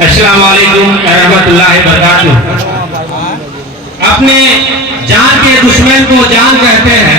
अस्सलाम वालेकुम रहमतुल्लाहि बरकातुहू। अपने जान के दुश्मन को जान कहते हैं,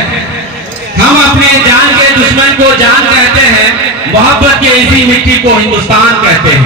हम अपने जान के दुश्मन को जान कहते हैं। मोहब्बत के इसी मिट्टी को हिंदुस्तान कहते हैं,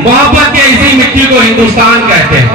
मोहब्बत के इसी मिट्टी को हिंदुस्तान कहते हैं।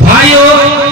भाइयों,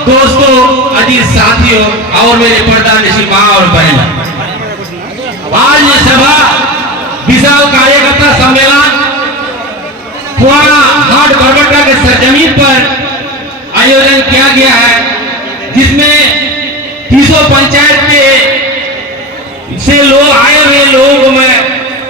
दोस्तों, अजीज साथियों और मेरे पर्दा नशीं माँ और बहन, आज ये सभा विशाल कार्यकर्ता सम्मेलन पुराना हाट बरबट्टा के सरजमीन पर आयोजन किया गया है, जिसमें 300 पंचायत के से लोग आए हुए लोगों को मैं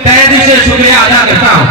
तहे दिल से शुक्रिया अदा करता हूं।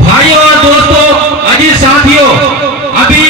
भाइयों और दोस्तों, अजीज साथियों, अभी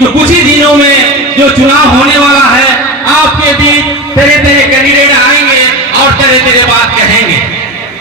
जो कुछ ही दिनों में जो चुनाव होने वाला है, आपके बीच तरह तरह कैंडिडेट आएंगे और तरह तरह बात कहेंगे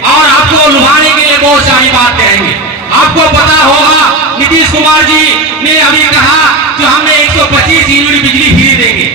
और आपको लुभाने के लिए बहुत सारी बात कहेंगे। आपको पता होगा नीतीश कुमार जी ने अभी कहा जो हमने 125 यूनिट बिजली फ्री देंगे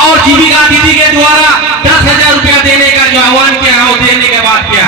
और जीविका दीदी के द्वारा 10,000 रुपया देने का जो आह्वान किया वो देने के बाद किया।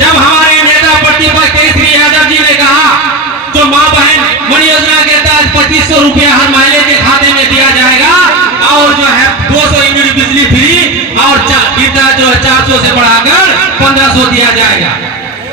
जब हमारे नेता प्रतिपक्ष केसरी यादव जी ने कहा जो माँ बहन मनी योजना के तहत 2500 रुपया हर महिला के खाते में दिया जाएगा और जो है 200 यूनिट बिजली फ्री और जो है 400 से बढ़ाकर 1500 दिया जाएगा।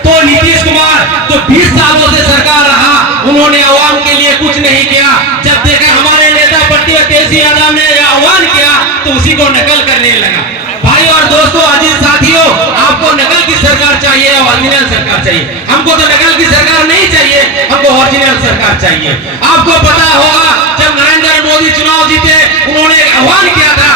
तो नीतीश कुमार जो 20 सालों से सरकार रहा, उन्होंने आवाम के लिए कुछ नहीं किया। जब देखा हमारे नेता प्रतिपक्ष केसरी यादव ने आह्वान किया तो उसी को नकल करने लगा। भाई और दोस्तों, अजीज साथियों, आपको नकल की सरकार चाहिए और ओरिजिनल सरकार चाहिए। हमको तो नकल की सरकार नहीं चाहिए, हमको ओरिजिनल सरकार चाहिए। आपको पता होगा जब नरेंद्र मोदी चुनाव जीते, उन्होंने आह्वान किया था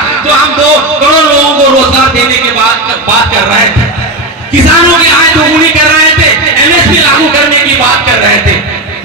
तो हम 2 करोड़ लोगों को रोजगार देने के बात कर रहे थे, किसानों की आय दोगुनी कर रहे थे, एमएसपी लागू करने की बात कर रहे थे,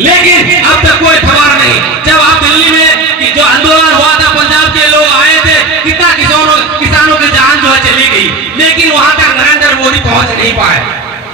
लेकिन अब तक कोई खबर नहीं। जब आप दिल्ली में जो आंदोलन हुआ था, पंजाब के लोग आए थे, कितना किसानों की जान जो है चली गई, लेकिन वहां तक नरेंद्र मोदी पहुंच नहीं पाए।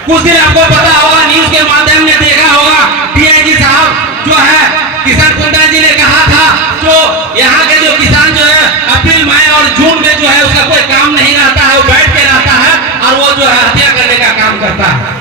कुछ दिन आपको पता होगा, न्यूज के माध्यम में देखा होगा, डीआईजी साहब जो है किसान कुंदन जी ने कहा था जो यहाँ के जो किसान जो है अप्रैल मई और जून में जो है उसका कोई काम नहीं रहता है, वो बैठ के रहता है और वो जो है हत्या करने का काम करता है।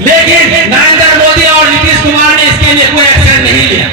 लेकिन नरेंद्र मोदी और नीतीश कुमार ने इसके लिए कोई एक्शन नहीं लिया।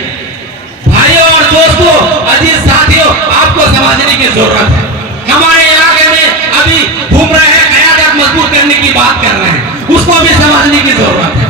भाइयों और दोस्तों, अजीज साथियों, आपको समझने की जरूरत है। हमारे इलाके में अभी घूम रहे हैं, कयादत मजबूत करने की बात कर रहे हैं, उसको भी समझने की जरूरत है।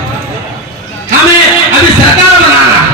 हमें अभी सरकार बनाना है,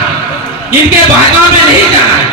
इनके बहकाव में नहीं जाना है।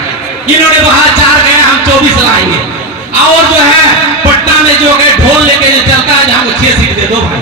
इन्होंने बाहर 4 गए, हम 24 लाएंगे और जो है पटना में जो है ढोल लेके जो चलता है हमको 6 सीट दे दो। भाई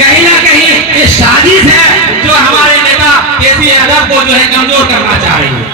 कहीं ना कहीं ये साजिश है जो हमारे नेता केसरी यादव को जो है कमजोर करना चाह रही है,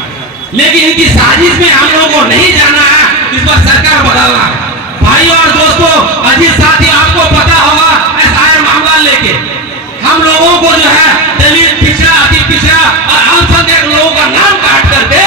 लेकिन इनकी साजिश में हम लोगों को नहीं जाना है, इस पर सरकार बदलना है। भाइयों और दोस्तों, अजीज साथी, आपको पता होगा एसआईआर मामला लेके हम लोगों को जो है दलित, पिछड़ा, अति पिछड़ा और अल्पसंख्यक लोगों का नाम काट करके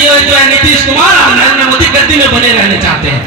ये जो है नीतीश कुमार और नरेंद्र मोदी गद्दी में बने रहने चाहते हैं।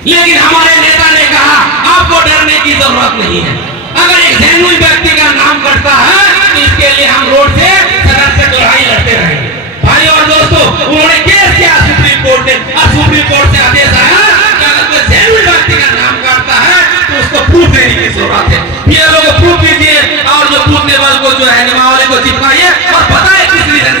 लेकिन हमारे नेता ने कहा आपको डरने की जरूरत नहीं है। अगर एक जेन्युइन व्यक्ति का नाम करता है तो इसके लिए हम रोड से सदन से लड़ाई लड़ते रहेंगे। भाई और दोस्तों, उन्होंने केस किया सुप्रीम कोर्ट ने और सुप्रीम कोर्ट से आदेश आया कि अगर कोई जेन्युइन व्यक्ति का नाम करता है तो उसको प्रूफ देने की जरूरत है। ये लोग प्रूफ दीजिए और जो प्रूफ टेबल को जो है नियमावली को चिपकाइए और बताइए किस रीजन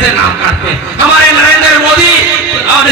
से नाम काटते हैं। हमारे नरेंद्र मोदी और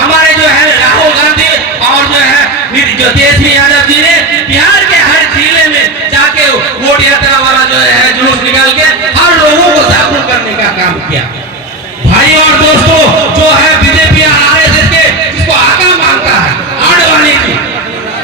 हमारे जो है राहुल गांधी और जो है जो केसरी यादव जी ने बिहार के हर जिले में जाके वोट यात्रा वाला जो है जुलूस निकाल के हर लोगों को जागरूक करने का काम किया। भाई और दोस्तों, जो है बीजेपी और आरएसएस के जिसको आका मानता है, आडवाणी जी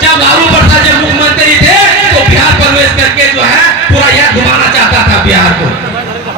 जब लालू प्रसाद जब मुख्यमंत्री थे तो बिहार प्रवेश करके जो है पूरा यह घुमाना चाहता था बिहार को,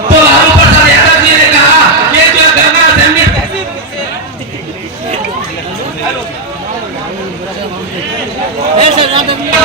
तो लालू प्रसाद यादव जी ने कहा ये जो गंगा असेंबली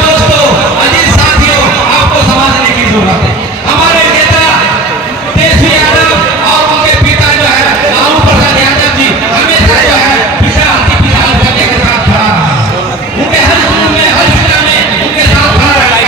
दोस्तों, अजीज साथियों, आपको समझने की जरूरत है। हमारे नेता केसरी यादव और उनके पिता जो है लालू प्रसाद यादव जी हमेशा जो है पिछड़ा के साथ खड़ा रहा, उनके हर जुलूम में हर फिक्र में उनके साथ खड़ा रहा।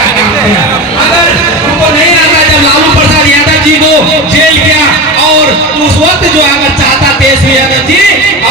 अगर उनको नहीं लगता जब लालू प्रसाद यादव जी को जेल किया और उस वक्त जो अगर चाहता केसरी यादव जी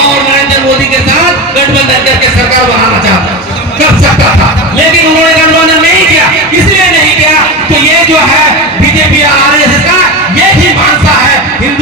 और नरेंद्र मोदी के साथ गठबंधन करके सरकार बनाना चाहता कर सकता था, लेकिन उन्होंने गठबंधन नहीं किया। इसलिए नहीं किया तो ये जो है बीजेपी और आरएसएस का ये भी मानसा है हिंदू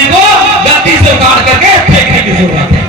गद्दी को गद्दी से उखाड़ करके फेंकने की जरूरत है।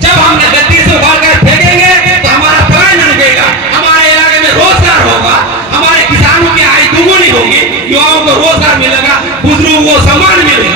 जब हमने गद्दी से उखाड़ कर फेंकेंगे तो हमारा पलायन रुकेगा, हमारे इलाके में रोजगार होगा, हमारे किसानों की आय दुगुनी होगी, युवाओं को रोजगार मिलेगा, बुजुर्गों को सम्मान मिलेगा।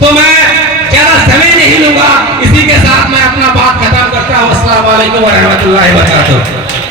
तो मैं ज्यादा समय नहीं लूंगा, इसी के साथ मैं अपना बात खत्म करता हूँ। अस्सलाम वालेकुम व रहमतुल्लाहि व बरकातहू।